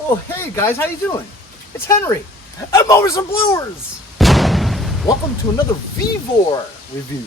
Oh, hey guys, how you doing? It's Henry at Mowers and Blowers. Welcome to another Vevor review.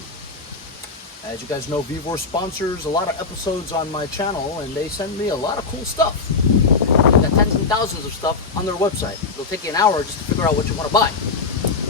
As you guys know, Vevor sponsors a lot of episodes on my channel, and they send me a lot of cool stuff. They've got tens and thousands of stuff on their website. It'll take you an hour just to figure out what you want to buy.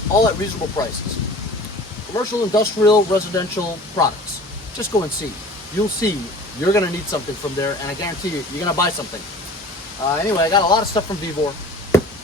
All at reasonable prices. Commercial, industrial, residential products. Just go and see. You'll see you're going to need something from there, and I guarantee you, you're going to buy something. Anyway, I got a lot of stuff from Vevor.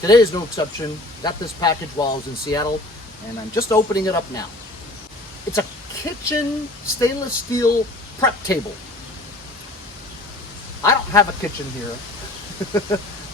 Today is no exception. Got this package while I was in Seattle, and I'm just opening it up now. It's a kitchen stainless steel prep table. I don't have a kitchen here,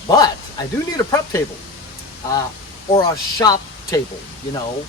but I do need a prep table or a shop table, you know,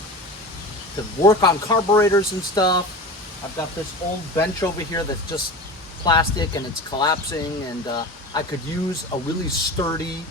to work on carburetors and stuff. I've got this old bench over here that's just plastic and it's collapsing, and I could use a really sturdy,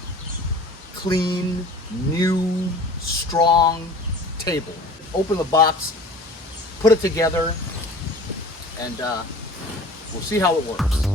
clean, new, strong table. Open the box, put it together, and we'll see how it works.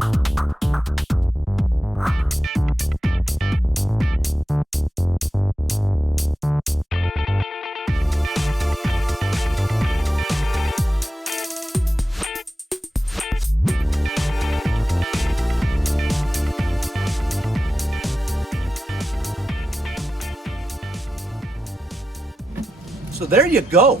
So there you go.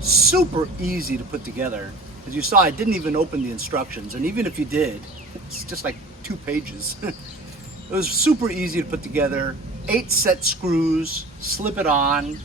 Super easy to put together. As you saw, I didn't even open the instructions, and even if you did, it's just like 2 pages. It was super easy to put together. 8 set screws, slip it on.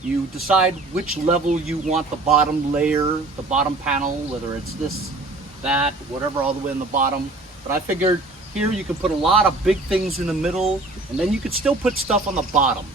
You decide which level you want the bottom layer, the bottom panel, whether it's this, that, whatever, all the way in the bottom. But I figured here you could put a lot of big things in the middle, and then you could still put stuff on the bottom.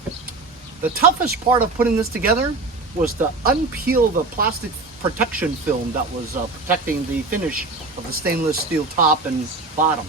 The toughest part of putting this together was to unpeel the plastic protection film that was protecting the finish of the stainless steel top and bottom.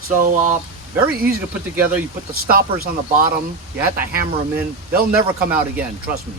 So very easy to put together. You put the stoppers on the bottom, you have to hammer them in. They'll never come out again, trust me.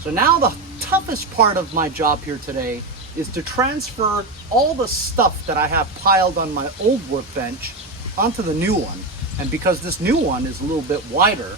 So now the toughest part of my job here today is to transfer all the stuff that I have piled on my old workbench onto the new one. And because this new one is a little bit wider,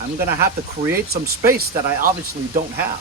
I'm gonna have to create some space that I obviously don't have.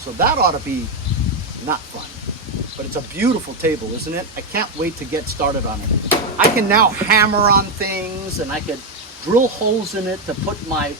So that ought to be not fun. But it's a beautiful table, isn't it? I can't wait to get started on it. I can now hammer on things, and I could drill holes in it to put my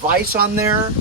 vise on there.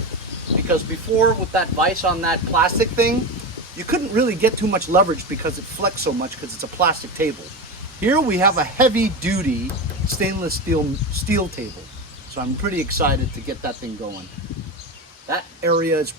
Because before, with that vise on that plastic thing, you couldn't really get too much leverage because it flexed so much because it's a plastic table. Here we have a heavy-duty stainless steel table. So I'm pretty excited to get that thing going. That area is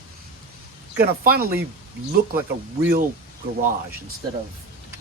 gonna finally look like a real garage instead of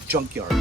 junkyard.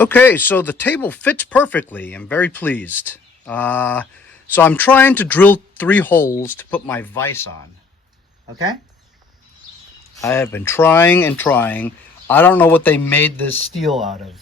Okay, so the table fits perfectly. I'm very pleased. So I'm trying to drill 3 holes to put my vise on. Okay? I have been trying and trying. I don't know what they made this steel out of,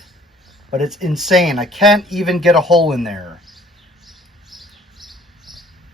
but it's insane. I can't even get a hole in there.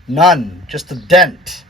None, just a dent.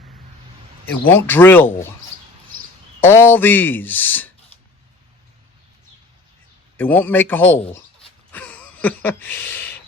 It won't drill. All these. It won't make a hole.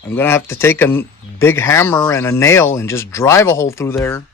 I'm gonna have to take a big hammer and a nail and just drive a hole through there.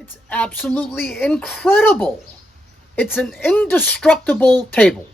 It's absolutely incredible. It's an indestructible table.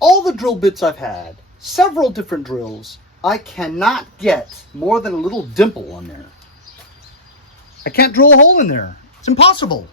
All the drill bits I've had, several different drills, I cannot get more than a little dimple on there. I can't drill a hole in there. It's impossible.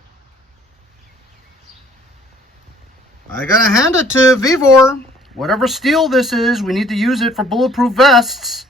I gotta hand it to Vevor. Whatever steel this is, we need to use it for bulletproof vests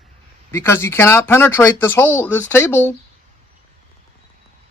because you cannot penetrate this hole, this table.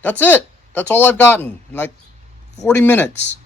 That's it. That's all I've gotten in like 40 minutes.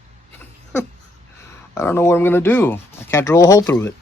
I don't know what I'm gonna do. I can't drill a hole through it.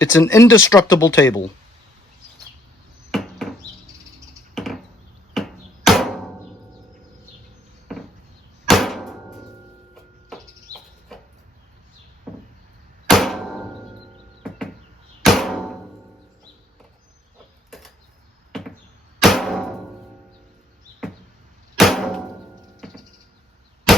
It's an indestructible table.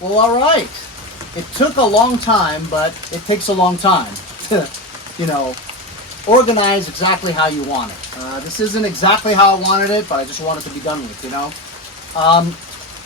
Well, all right. It took a long time, but it takes a long time to, organize exactly how you want it. This isn't exactly how I wanted it, but I just want it to be done with,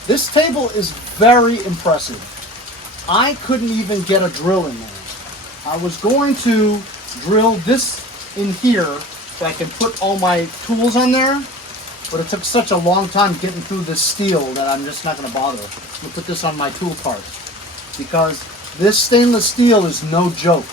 This table is very impressive. I couldn't even get a drill in there. I was going to drill this in here so I can put all my tools on there, but it took such a long time getting through this steel that I'm just not going to bother. I'm going to put this on my tool cart because this stainless steel is no joke.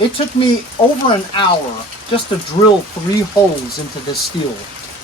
It took me over an hour just to drill 3 holes into this steel.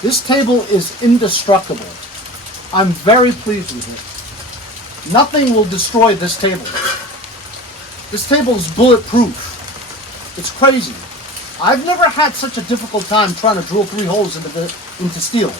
This table is indestructible. I'm very pleased with it. Nothing will destroy this table. This table is bulletproof. It's crazy. I've never had such a difficult time trying to drill 3 holes into steel.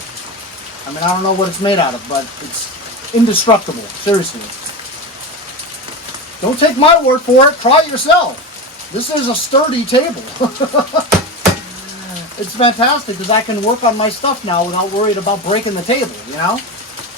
I mean, I don't know what it's made out of, but it's indestructible. Seriously. Don't take my word for it. Try it yourself. This is a sturdy table. It's fantastic because I can work on my stuff now without worried about breaking the table,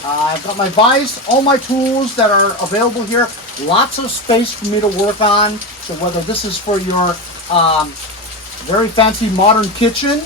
I've got my vise, all my tools that are available here. Lots of space for me to work on. So whether this is for your very fancy modern kitchen,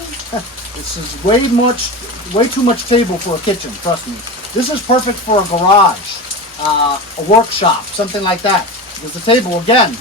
this is way too much table for a kitchen, trust me. This is perfect for a garage, a workshop, something like that. Because the table, again,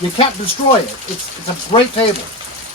you can't destroy it. It's a great table.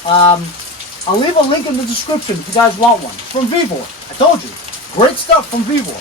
I'll leave a link in the description if you guys want one. It's from Vevor. I told you. Great stuff from Vevor.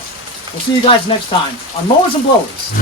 We'll see you guys next time on Mowers and Blowers.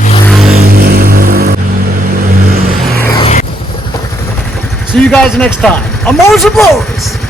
See you guys next time on Mowers and Blowers.